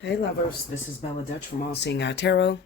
Hey lovers, this is Bella Dutch from Allseeingeyetarot,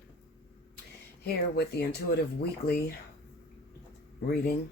here with the Intuitive Weekly reading.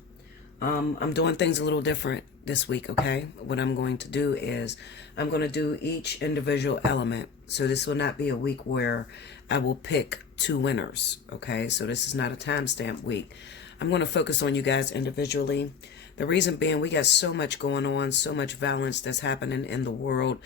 I'm doing things a little different this week, okay? What I'm going to do is I'm going to do each individual element. So this will not be a week where I will pick two winners, okay? So this is not a timestamp week. I'm going to focus on you guys individually. The reason being, we got so much going on, so much violence that's happening in the world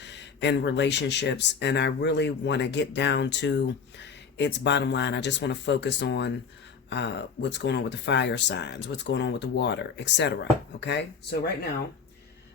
and relationships, and I really want to get down to its bottom line. I just want to focus on what's going on with the fire signs, what's going on with the water, etc. Okay? So right now,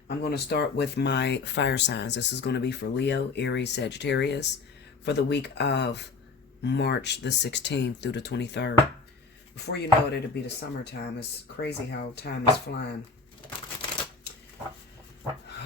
I'm going to start with my fire signs. This is going to be for Leo, Aries, Sagittarius for the week of March the 16th through the 23rd. Before you know it, it'll be the summertime. It's crazy how time is flying.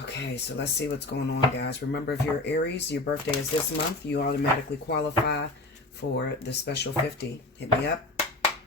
Okay, so let's see what's going on, guys. Remember, if you're Aries, your birthday is this month, you automatically qualify for the special 50. Hit me up,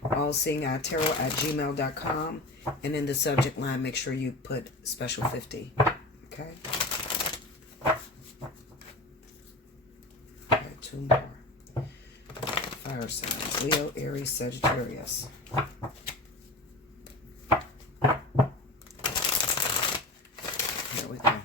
allseeingeyetarot@gmail.com, and in the subject line, make sure you put special 50. Okay? Okay, two more. Fire signs, Leo, Aries, Sagittarius. Here we go.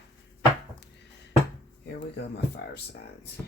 Here we go, my fire signs.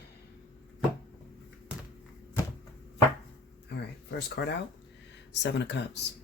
Alright, first card out, Seven of Cups.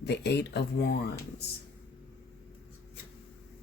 The Eight of Wands.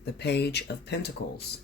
The Page of Pentacles.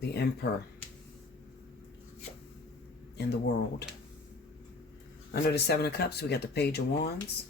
The Emperor. In the World. Under the Seven of Cups, we got the Page of Wands.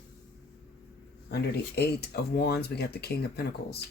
Under the Eight of Wands, we got the King of Pentacles.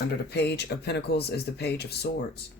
Under the Page of Pentacles is the Page of Swords.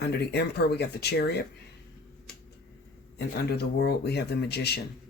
Under the Emperor, we got the Chariot. And under the World, we have the Magician.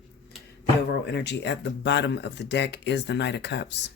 The overall energy at the bottom of the deck is the Knight of Cups.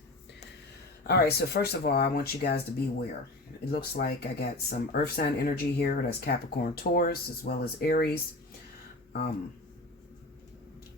Alright, so first of all, I want you guys to beware. It looks like I got some earth sign energy here. That's Capricorn, Taurus, as well as Aries.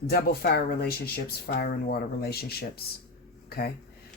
Double fire relationships, fire and water relationships. Okay?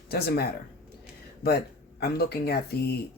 Doesn't matter. But I'm looking at the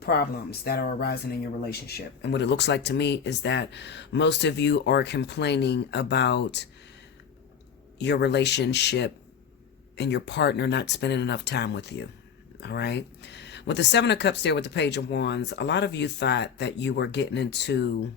problems that are arising in your relationship. And what it looks like to me is that most of you are complaining about your relationship and your partner not spending enough time with you. All right? With the Seven of Cups there with the Page of Wands, a lot of you thought that you were getting into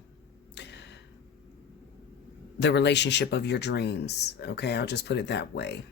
the relationship of your dreams. Okay, I'll just put it that way.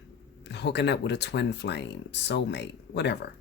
Hooking up with a twin flame, soulmate, whatever.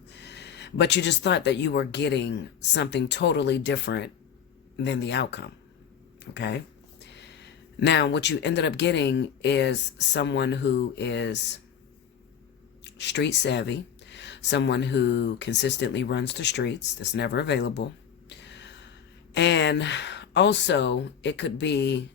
But you just thought that you were getting something totally different than the outcome. Okay? Now, what you ended up getting is someone who is street savvy. Someone who consistently runs the streets, that's never available. And also, it could be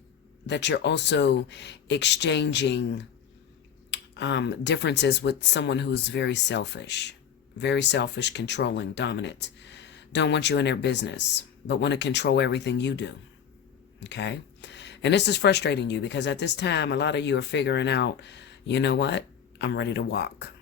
that you're also exchanging differences with someone who's very selfish, controlling, dominant. Don't want you in their business, but want to control everything you do. Okay? And this is frustrating you because at this time, a lot of you are figuring out, you know what? I'm ready to walk.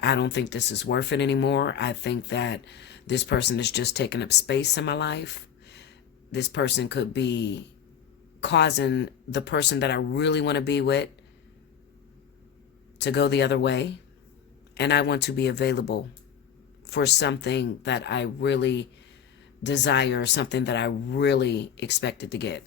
I don't think this is worth it anymore. I think that this person is just taking up space in my life. This person could be causing the person that I really want to be with to go the other way. And I want to be available for something that I really desire, something that I really expected to get.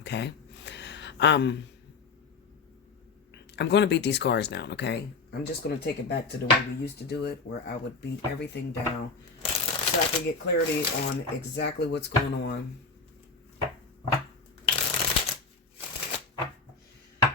Okay? I'm going to beat these cards down, okay? I'm just going to take it back to the way we used to do it, where I would beat everything down so I can get clarity on exactly what's going on.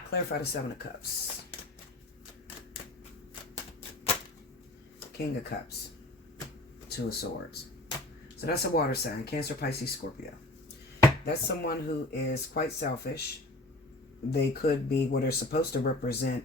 Clarify the Seven of Cups. King of Cups. Two of Swords. So that's a water sign. Cancer, Pisces, Scorpio. That's someone who is quite selfish. They could be what are supposed to represent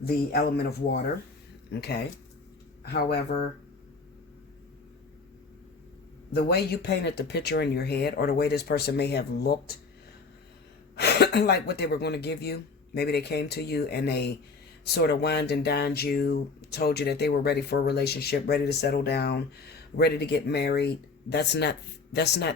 the element of water. Okay. However, the way you painted the picture in your head, or the way this person may have looked like what they were going to give you, maybe they came to you and they sort of wined and dined you, told you that they were ready for a relationship, ready to settle down, ready to get married. That's not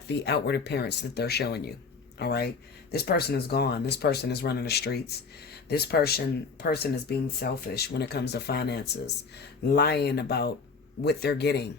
the outward appearance that they're showing you. All right? This person is gone. This person is running the streets. This person is being selfish when it comes to finances, lying about what they're getting.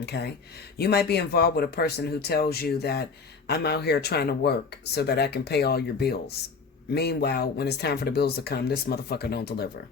Okay? You might be involved with a person who tells you that I'm out here trying to work so that I can pay all your bills. Meanwhile, when it's time for the bills to come, this motherfucker don't deliver.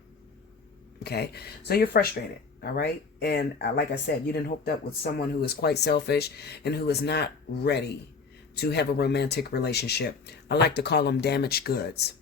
Okay? So you're frustrated. All right? And like I said, you done hooked up with someone who is quite selfish and who is not ready to have a romantic relationship. I like to call them damaged goods.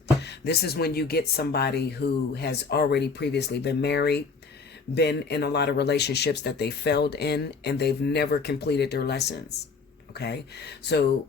This is when you get somebody who has already previously been married, been in a lot of relationships that they failed in, and they've never completed their lessons. Okay? So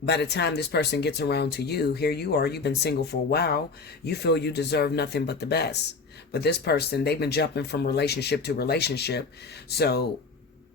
by the time this person gets around to you, here you are, you've been single for a while, you feel you deserve nothing but the best. But this person, they've been jumping from relationship to relationship, so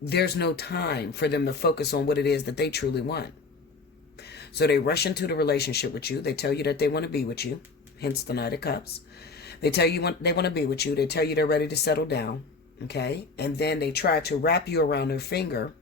there's no time for them to focus on what it is that they truly want. So they rush into the relationship with you. They tell you that they want to be with you, hence the Knight of Cups. They tell you they want to be with you. They tell you they're ready to settle down, okay? And then they try to wrap you around their finger,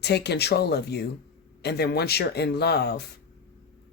take control of you, and then once you're in love,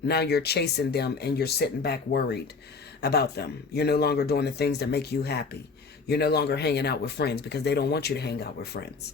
now you're chasing them and you're sitting back worried about them. You're no longer doing the things that make you happy. You're no longer hanging out with friends because they don't want you to hang out with friends.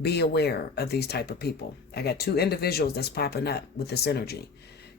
Be aware of these type of people. I got two individuals that's popping up with this energy.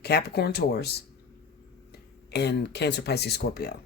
Capricorn, Taurus, and Cancer, Pisces, Scorpio.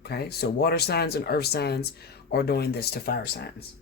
Okay, so water signs and earth signs are doing this to fire signs.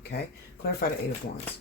Okay, clarify the Eight of Wands.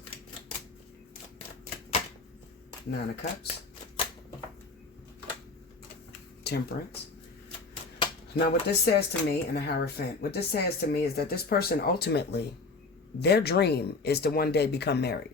Nine of Cups. Temperance. Now, what this says to me, and the Hierophant, what this says to me is that this person ultimately, their dream is to one day become married.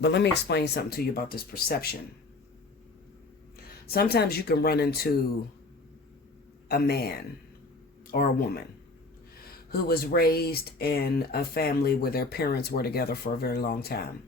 But let me explain something to you about this perception. Sometimes you can run into a man or a woman who was raised in a family where their parents were together for a very long time.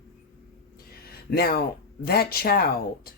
Now, that child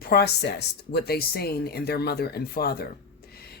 processed what they seen in their mother and father,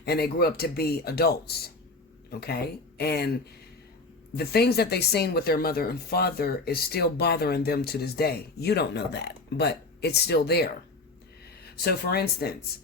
and they grew up to be adults. Okay? And the things that they seen with their mother and father is still bothering them to this day. You don't know that, but it's still there. So for instance,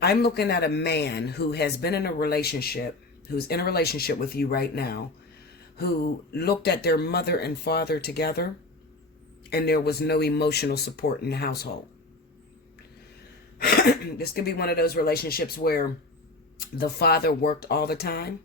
I'm looking at a man who has been in a relationship, who's in a relationship with you right now, who looked at their mother and father together, and there was no emotional support in the household. This could be one of those relationships where the father worked all the time,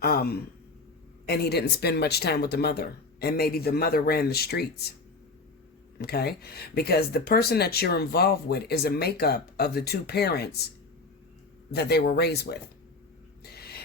and he didn't spend much time with the mother, and maybe the mother ran the streets. Okay, because the person that you're involved with is a makeup of the two parents that they were raised with.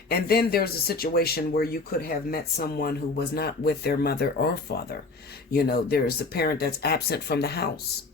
And then there's a situation where you could have met someone who was not with their mother or father. You know, there's a parent that's absent from the house.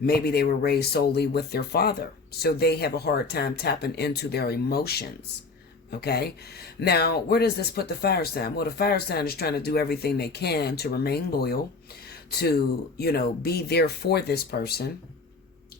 Maybe they were raised solely with their father, so they have a hard time tapping into their emotions. Okay, now where does this put the fire sign? Well, the fire sign is trying to do everything they can to remain loyal, to, you know, be there for this person,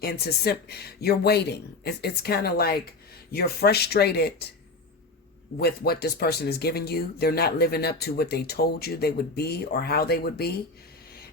and to you're waiting. It's kind of like you're frustrated with what this person is giving you. They're not living up to what they told you they would be or how they would be.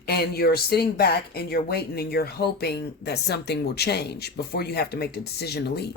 And you're sitting back and you're waiting and you're hoping that something will change before you have to make the decision to leave.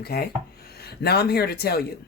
Okay? Now I'm here to tell you,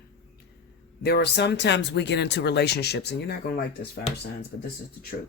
there are sometimes we get into relationships, and you're not going to like this, fire signs, but this is the truth.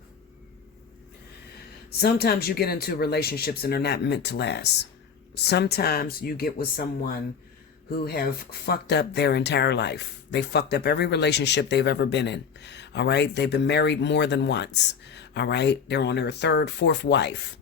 Sometimes you get into relationships and they're not meant to last. Sometimes you get with someone who have fucked up their entire life. They fucked up every relationship they've ever been in. All right? They've been married more than once. All right? They're on their third, fourth wife.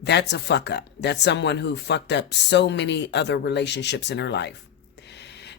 That's a fuck up. That's someone who fucked up so many other relationships in her life.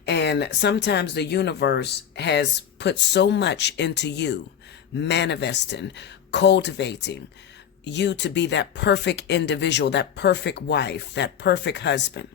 And sometimes the universe has put so much into you, manifesting, cultivating you to be that perfect individual, that perfect wife, that perfect husband,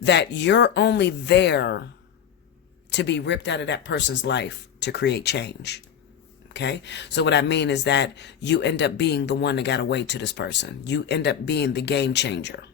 that you're only there to be ripped out of that person's life to create change. Okay? So what I mean is that you end up being the one that got away to this person. You end up being the game changer.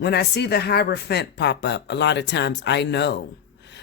When I see the Hierophant pop up, a lot of times I know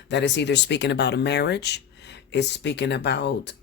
that it's either speaking about a marriage, it's speaking about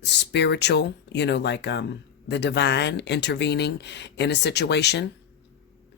spiritual, like the divine intervening in a situation.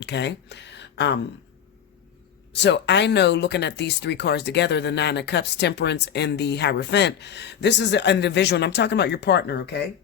Okay. So I know, looking at these three cards together, the Nine of Cups, Temperance, and the Hierophant, this is an individual, and I'm talking about your partner, okay?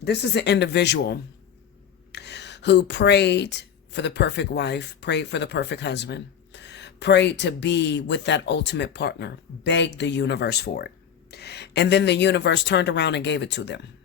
This is an individual who prayed for the perfect wife, prayed for the perfect husband, prayed to be with that ultimate partner, begged the universe for it. And then the universe turned around and gave it to them.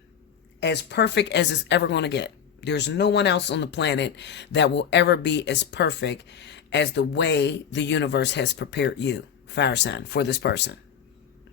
As perfect as it's ever going to get. There's no one else on the planet that will ever be as perfect as the way the universe has prepared you, fire sign, for this person.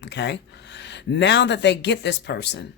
Okay? Now that they get this person,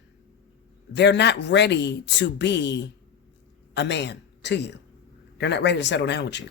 they're not ready to be a man to you. They're not ready to settle down with you.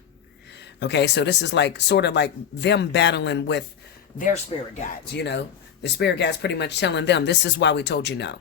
Okay? So this is like sort of like them battling with their spirit guides, The spirit guides pretty much telling them, this is why we told you no.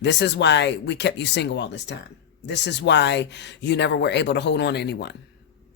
This is why we kept you single all this time. This is why you never were able to hold on to anyone.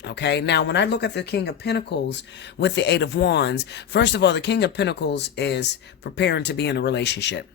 Okay. Now, when I look at the King of Pentacles with the Eight of Wands, first of all, the King of Pentacles is preparing to be in a relationship.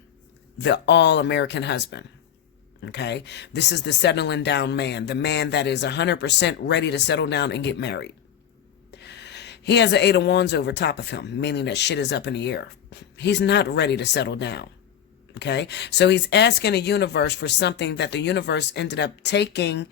The all-American husband. Okay. This is the settling down man. The man that is 100% ready to settle down and get married. He has an Eight of Wands over top of him, meaning that shit is up in the air. He's not ready to settle down. Okay, so he's asking the universe for something that the universe ended up taking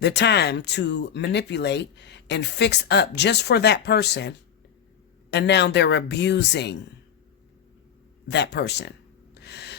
the time to manipulate and fix up just for that person. And now they're abusing that person.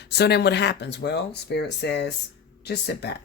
So then what happens? Well, Spirit says, just sit back.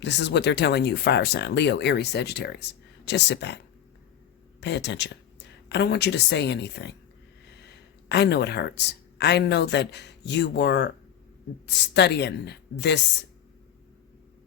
This is what they're telling you, fire sign, Leo, Aries, Sagittarius. Just sit back. Pay attention. I don't want you to say anything. I know it hurts. I know that you were studying this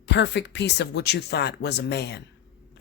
perfect piece of what you thought was a man.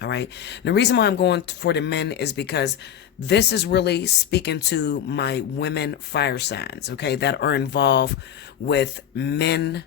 All right. And the reason why I'm going for the men is because this is really speaking to my women fire signs, okay, that are involved with men,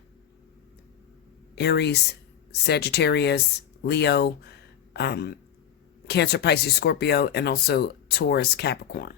Aries, Sagittarius, Leo, Cancer, Pisces, Scorpio, and also Taurus, Capricorn.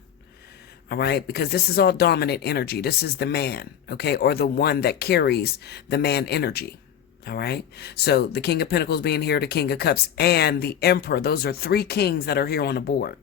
All right, because this is all dominant energy. This is the man, okay, or the one that carries the man energy. All right, so the King of Pentacles being here, the King of Cups, and the Emperor. Those are three kings that are here on the board.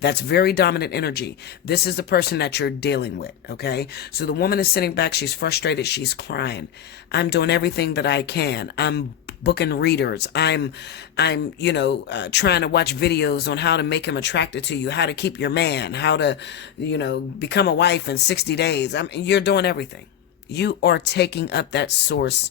That's very dominant energy. This is the person that you're dealing with, okay? So the woman is sitting back. She's frustrated. She's crying. I'm doing everything that I can. I'm booking readers. I'm trying to watch videos on how to make him attracted to you, how to keep your man, how to, become a wife in 60 days. You're doing everything. You are taking up that source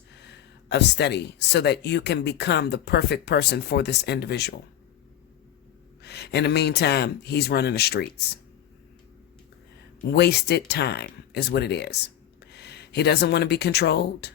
of study so that you can become the perfect person for this individual. In the meantime, he's running the streets. Wasted time is what it is. He doesn't want to be controlled.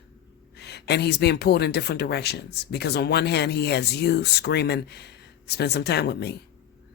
And he's being pulled in different directions. Because on one hand, he has you screaming, spend some time with me.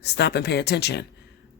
Stop and pay attention.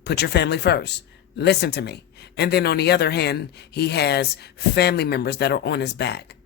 Put your family first. Listen to me. And then on the other hand, he has family members that are on his back.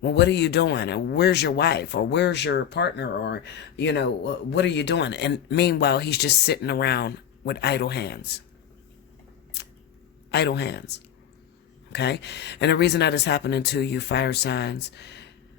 Well, what are you doing? Or where's your wife? Or where's your partner? Or, what are you doing? And meanwhile, he's just sitting around with idle hands. Idle hands. Okay? And the reason that is happening to you, fire signs,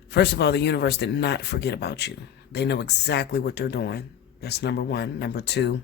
first of all, the universe did not forget about you. They know exactly what they're doing. That's number one. Number two,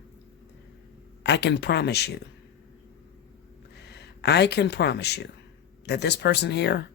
I can promise you that this person here,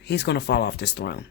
he's going to fall off this throne.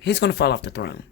He's going to fall off the throne.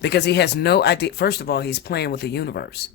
Because he has no idea. First of all, he's playing with the universe.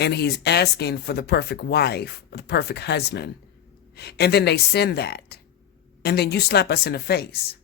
And he's asking for the perfect wife, the perfect husband. And then they send that. And then you slap us in the face.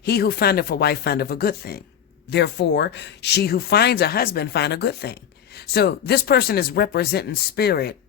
He who findeth a wife findeth a good thing. Therefore, she who finds a husband find a good thing. So this person is representing spirit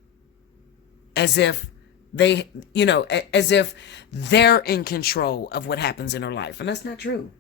as if they, as if they're in control of what happens in her life. And that's not true.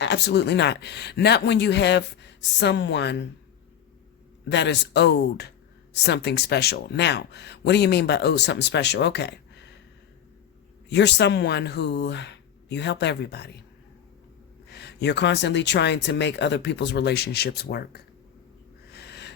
Absolutely not. Not when you have someone that is owed something special. Now, what do you mean by owed something special? Okay. You're someone who, you help everybody. You're constantly trying to make other people's relationships work.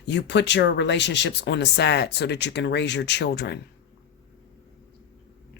You put your relationships on the side so that you can raise your children.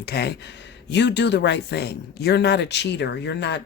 Okay? You do the right thing. You're not a cheater. You're not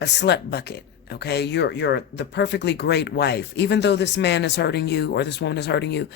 a slut bucket. Okay? You're the perfectly great wife. Even though this man is hurting you or this woman is hurting you,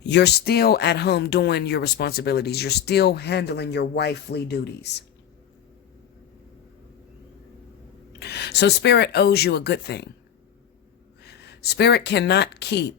you're still at home doing your responsibilities. You're still handling your wifely duties. So Spirit owes you a good thing. Spirit cannot keep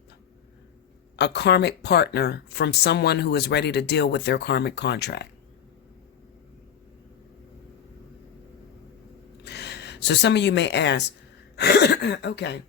a karmic partner from someone who is ready to deal with their karmic contract. So some of you may ask, okay,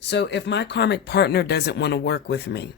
so if my karmic partner doesn't want to work with me,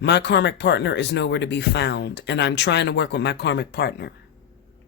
my karmic partner is nowhere to be found, and I'm trying to work with my karmic partner,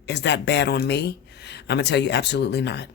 is that bad on me? I'm going to tell you absolutely not.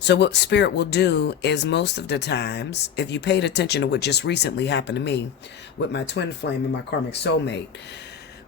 So what Spirit will do is most of the times, if you paid attention to what just recently happened to me with my twin flame and my karmic soulmate,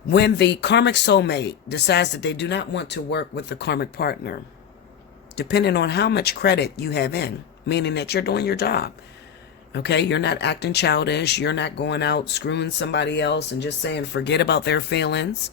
when the karmic soulmate decides that they do not want to work with the karmic partner, depending on how much credit you have in, meaning that you're doing your job, okay, you're not acting childish, you're not going out screwing somebody else and just saying forget about their feelings,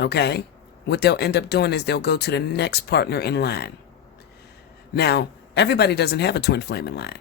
okay, what they'll end up doing is they'll go to the next partner in line. Now, everybody doesn't have a twin flame in line.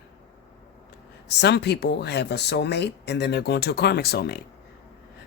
Some people have a soulmate and then they're going to a karmic soulmate.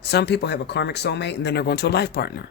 Some people have a karmic soulmate and then they're going to a life partner.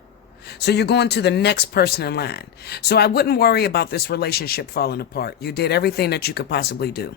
So you're going to the next person in line. So I wouldn't worry about this relationship falling apart. You did everything that you could possibly do.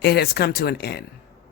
It has come to an end.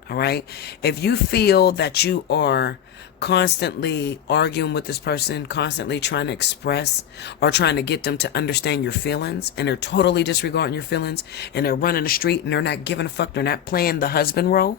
All right. If you feel that you are constantly arguing with this person, constantly trying to express or trying to get them to understand your feelings, and they're totally disregarding your feelings, and they're running the street and they're not giving a fuck, they're not playing the husband role,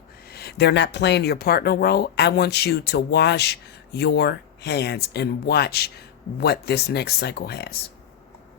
they're not playing your partner role, I want you to wash your hands and watch what this next cycle has.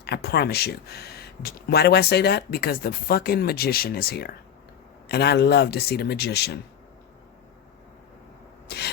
I promise you. Why do I say that? Because the fucking magician is here. And I love to see the magician.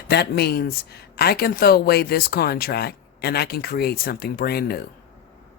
That means I can throw away this contract and I can create something brand new.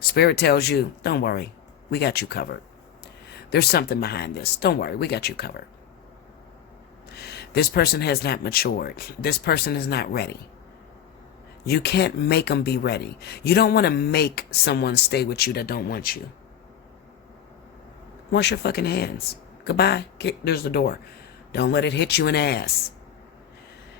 Spirit tells you, don't worry, we got you covered. There's something behind this. Don't worry, we got you covered. This person has not matured. This person is not ready. You can't make them be ready. You don't want to make someone stay with you that don't want you. Wash your fucking hands. Goodbye. There's the door. Don't let it hit you in the ass.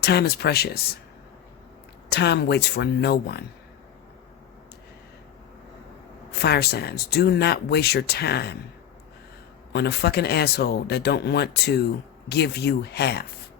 Time is precious. Time waits for no one. Fire signs, do not waste your time on a fucking asshole that don't want to give you half.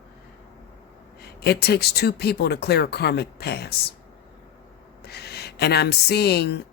It takes two people to clear a karmic past. And I'm seeing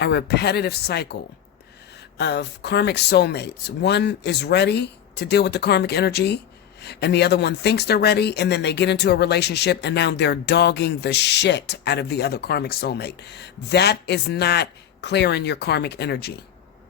a repetitive cycle of karmic soulmates. One is ready to deal with the karmic energy, and the other one thinks they're ready, and then they get into a relationship, and now they're dogging the shit out of the other karmic soulmate. That is not clearing your karmic energy.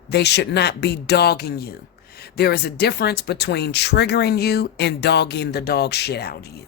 They should not be dogging you. There is a difference between triggering you and dogging the dog shit out of you.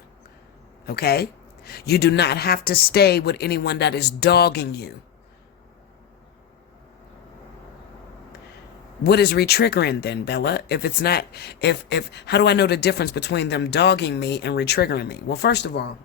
Okay? You do not have to stay with anyone that is dogging you. What is retriggering then, Bella? If it's not, how do I know the difference between them dogging me and retriggering me? Well, first of all,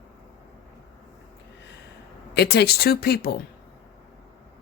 it takes two people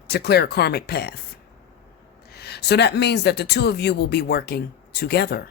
to clear a karmic path. So that means that the two of you will be working together.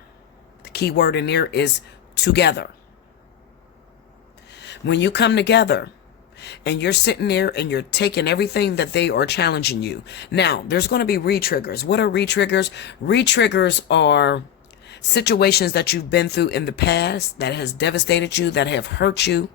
The key word in there is together. When you come together and you're sitting there and you're taking everything that they are challenging you. Now, there's going to be re-triggers. What are re-triggers? Re-triggers are situations that you've been through in the past that has devastated you, that have hurt you,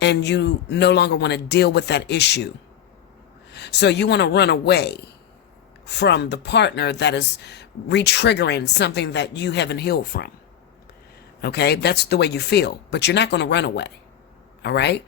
and you no longer want to deal with that issue. So you want to run away from the partner that is re-triggering something that you haven't healed from. Okay, that's the way you feel, but you're not going to run away. All right,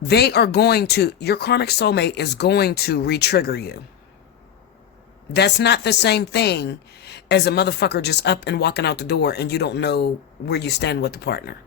they are going to, your karmic soulmate is going to re-trigger you. That's not the same thing as a motherfucker just up and walking out the door and you don't know where you stand with the partner.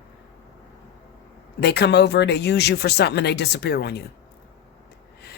They come over, they use you for something, and they disappear on you.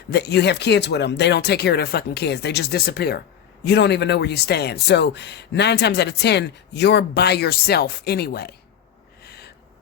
That you have kids with them. They don't take care of their fucking kids. They just disappear. You don't even know where you stand. So 9 times out of 10, you're by yourself anyway.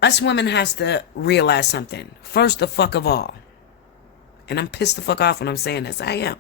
Us women has to realize something. First the fuck of all. And I'm pissed the fuck off when I'm saying this. I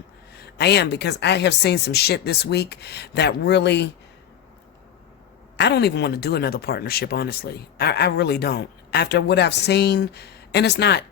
am, because I have seen some shit this week that really, I don't even want to do another partnership, honestly. I really don't. After what I've seen, and it's not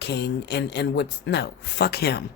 King and what's, no, fuck him.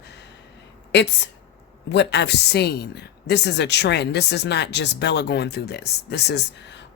It's what I've seen. This is a trend. This is not just Bella going through this. This is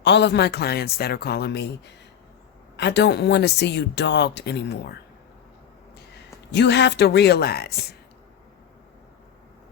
all of my clients that are calling me. I don't want to see you dogged anymore. You have to realize,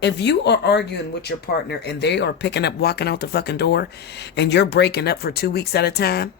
if you are arguing with your partner and they are picking up, walking out the fucking door, and you're breaking up for 2 weeks at a time,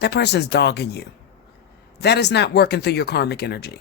that person's dogging you. That is not working through your karmic energy.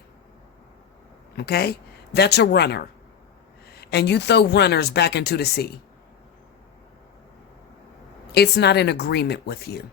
Okay? That's a runner. And you throw runners back into the sea. It's not in agreement with you.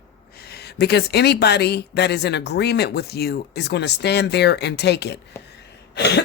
Because anybody that is in agreement with you is going to stand there and take it.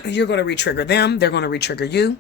You're going to re-trigger them. They're going to re-trigger you.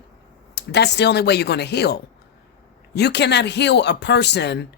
That's the only way you're going to heal. You cannot heal a person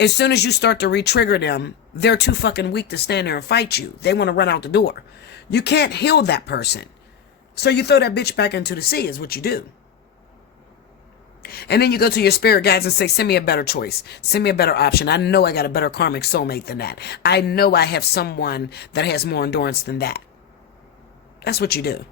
as soon as you start to re-trigger them. They're too fucking weak to stand there and fight you. They want to run out the door. You can't heal that person. So you throw that bitch back into the sea is what you do. And then you go to your spirit guides and say, send me a better choice. Send me a better option. I know I got a better karmic soulmate than that. I know I have someone that has more endurance than that. That's what you do.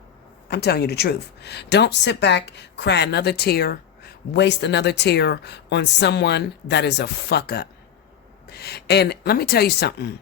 I'm telling you the truth. Don't sit back, cry another tear, waste another tear on someone that is a fuck up. And let me tell you something.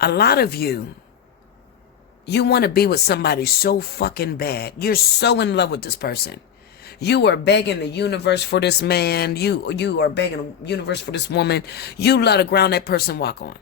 A lot of you want to be with somebody so fucking bad. You're so in love with this person. You are begging the universe for this man. You are begging the universe for this woman. You love the ground that person walk on.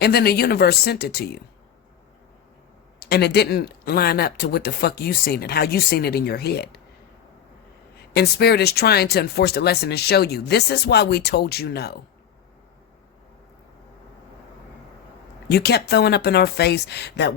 And then the universe sent it to you. And it didn't line up to what the fuck you seen it, how you seen it in your head. And Spirit is trying to enforce the lesson and show you, this is why we told you no. You kept throwing up in our face that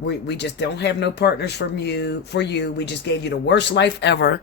we just don't have no partners for you. We just gave you the worst life ever.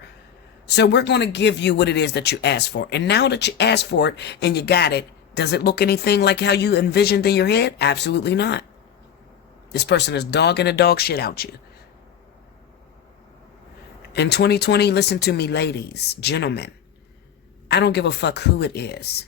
So we're going to give you what it is that you asked for. And now that you asked for it and you got it, does it look anything like how you envisioned in your head? Absolutely not. This person is dogging the dog shit out you. In 2020, listen to me, ladies, gentlemen. I don't give a fuck who it is.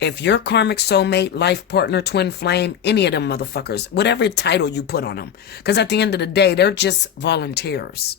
If your karmic soulmate, life partner, twin flame, any of them motherfuckers, whatever title you put on them, because at the end of the day, they're just volunteers.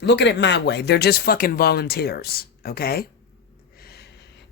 Look at it my way. They're just fucking volunteers, okay?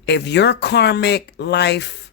If your karmic life,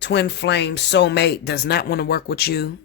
twin flame, soulmate does not want to work with you,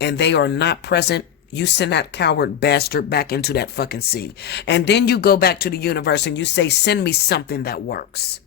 and they are not present, you send that coward bastard back into that fucking sea. And then you go back to the universe and you say, send me something that works.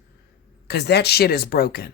Because that shit is broken.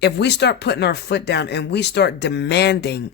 If we start putting our foot down and we start demanding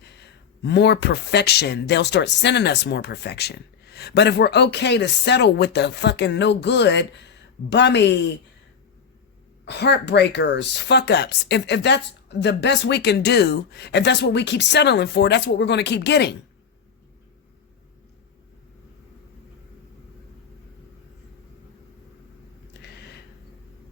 more perfection, they'll start sending us more perfection. But if we're okay to settle with the fucking no good, bummy, heartbreakers, fuck ups, if that's the best we can do, if that's what we keep settling for, that's what we're going to keep getting.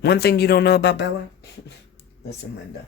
One thing you don't know about Bella? Listen, Linda.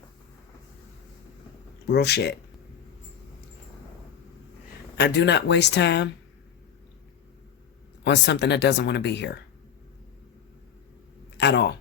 Real shit. I do not waste time on something that doesn't want to be here. At all.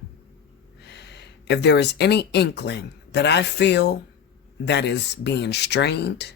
If there is any inkling that I feel that is being strained,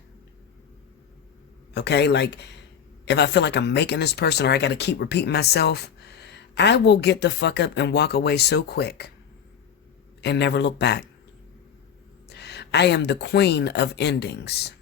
okay, like if I feel like I'm making this person or I got to keep repeating myself, I will get the fuck up and walk away so quick and never look back. I am the queen of endings.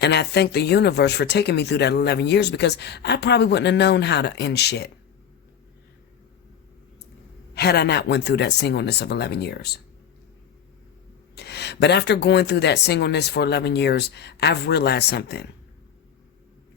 And I thank the universe for taking me through that 11 years because I probably wouldn't have known how to end shit had I not went through that singleness of 11 years. But after going through that singleness for 11 years, I've realized something.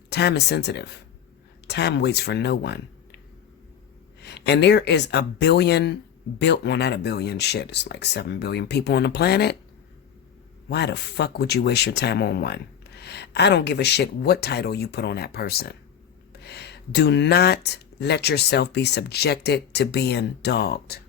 Time is sensitive. Time waits for no one. And there is a billion, well, not a billion, shit, it's like 7 billion people on the planet. Why the fuck would you waste your time on one? I don't give a shit what title you put on that person. Do not let yourself be subjected to being dogged.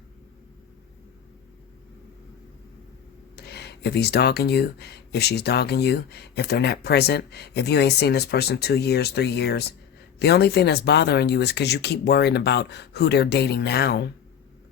If he's dogging you, if she's dogging you, if they're not present, if you ain't seen this person 2 years, 3 years, the only thing that's bothering you is because you keep worrying about who they're dating now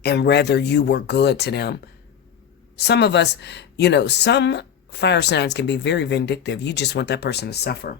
and whether you were good to them. Some of us, some fire signs can be very vindictive. You just want that person to suffer.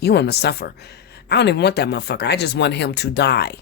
You want to suffer. I don't even want that motherfucker. I just want him to die.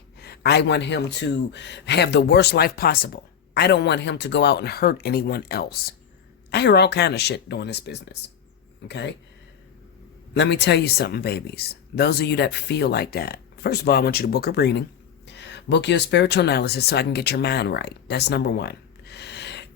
I want him to have the worst life possible. I don't want him to go out and hurt anyone else. I hear all kind of shit doing this business. Okay? Let me tell you something, babies. Those of you that feel like that. First of all, I want you to book a reading. Book your spiritual analysis so I can get your mind right. That's number one.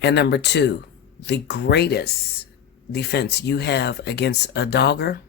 And number two, the greatest defense you have against a dogger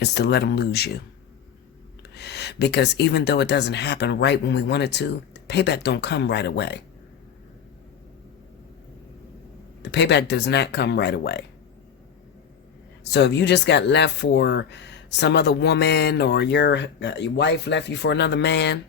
is to let them lose you. Because even though it doesn't happen right when we want it to, the payback don't come right away. The payback does not come right away. So if you just got left for some other woman, or your wife left you for another man,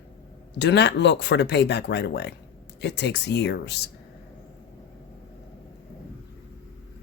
do not look for the payback right away. It takes years.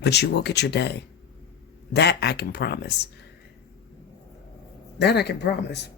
But you will get your day. That I can promise. That I can promise.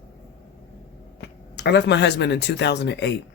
I left my husband in 2008.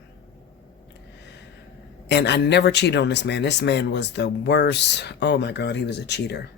And I never cheated on this man. This man was the worst. Oh my God, he was a cheater.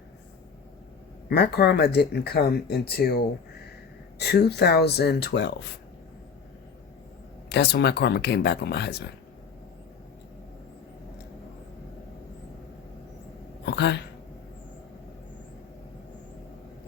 My karma didn't come until 2012. That's when my karma came back on my husband. Okay?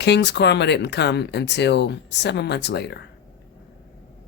King's karma didn't come until 7 months later.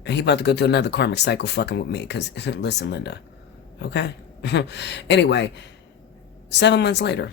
And he about to go through another karmic cycle fucking with me. Because, listen, Linda. Okay? Anyway, 7 months later.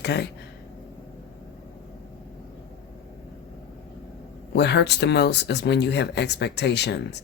Okay? What hurts the most is when you have expectations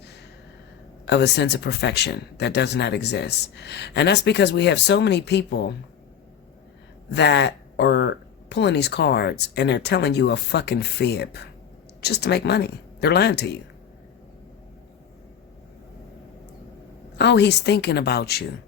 of a sense of perfection that does not exist. And that's because we have so many people that are pulling these cards and they're telling you a fucking fib just to make money. They're lying to you. Oh, he's thinking about you.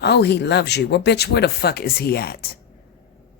Oh, he loves you. Well, bitch, where the fuck is he at?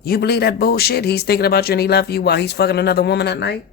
You believe that bullshit? He's thinking about you and he loves you while he's fucking another woman at night?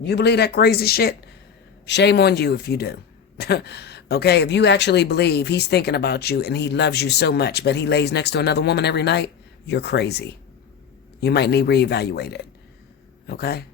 You believe that crazy shit? Shame on you if you do. Okay, if you actually believe he's thinking about you and he loves you so much, but he lays next to another woman every night, you're crazy. You might need reevaluated. Okay?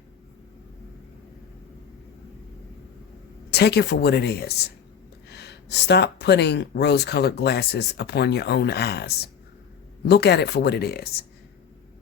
Take it for what it is. Stop putting rose-colored glasses upon your own eyes. Look at it for what it is.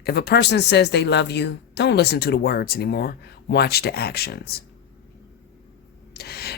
If a person says they love you, don't listen to the words anymore. Watch the actions.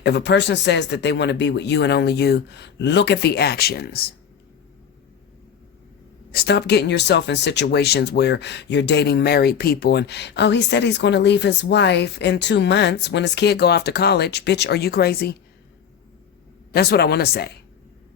If a person says that they want to be with you and only you, look at the actions. Stop getting yourself in situations where you're dating married people and, oh, he said he's going to leave his wife in 2 months when his kid go off to college. Bitch, are you crazy? That's what I want to say.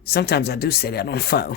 Sometimes I do say that on the phone.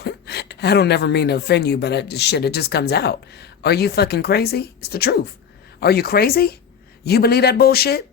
I don't never mean to offend you, but it just comes out. Are you fucking crazy? It's the truth. Are you crazy? You believe that bullshit?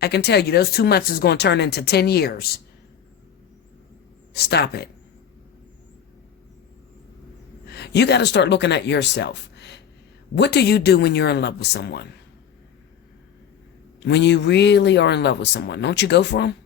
I can tell you those 2 months is going to turn into 10 years. Stop it. You got to start looking at yourself. What do you do when you're in love with someone? When you really are in love with someone, don't you go for them?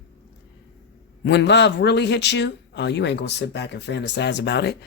When love really hits you, oh, you ain't going to sit back and fantasize about it.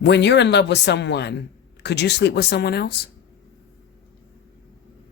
When you're in love with someone, could you sleep with someone else?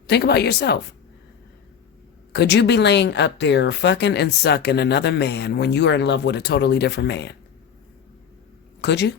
Think about yourself. Could you be laying up there fucking and sucking another man when you are in love with a totally different man? Could you?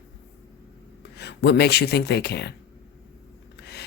What makes you think they can?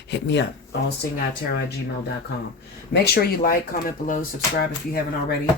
Hit me up. Allseeingeyetarot@gmail.com. Make sure you like, comment below, subscribe if you haven't already.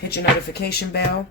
Hit your notification bell.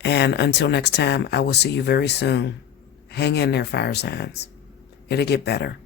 And until next time, I will see you very soon. Hang in there, fire signs. It'll get better.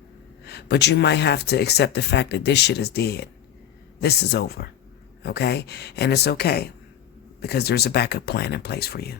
But you might have to accept the fact that this shit is dead. This is over. Okay? And it's okay. Because there's a backup plan in place for you.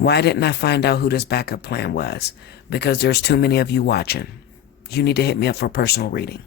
Why didn't I find out who this backup plan was? Because there's too many of you watching. You need to hit me up for a personal reading.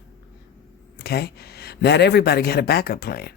Okay? Not everybody got a backup plan.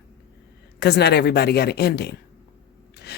Because not everybody got an ending.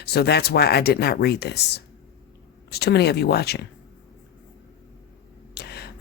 So that's why I did not read this. There's too many of you watching.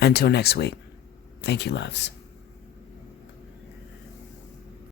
Until next week. Thank you, loves.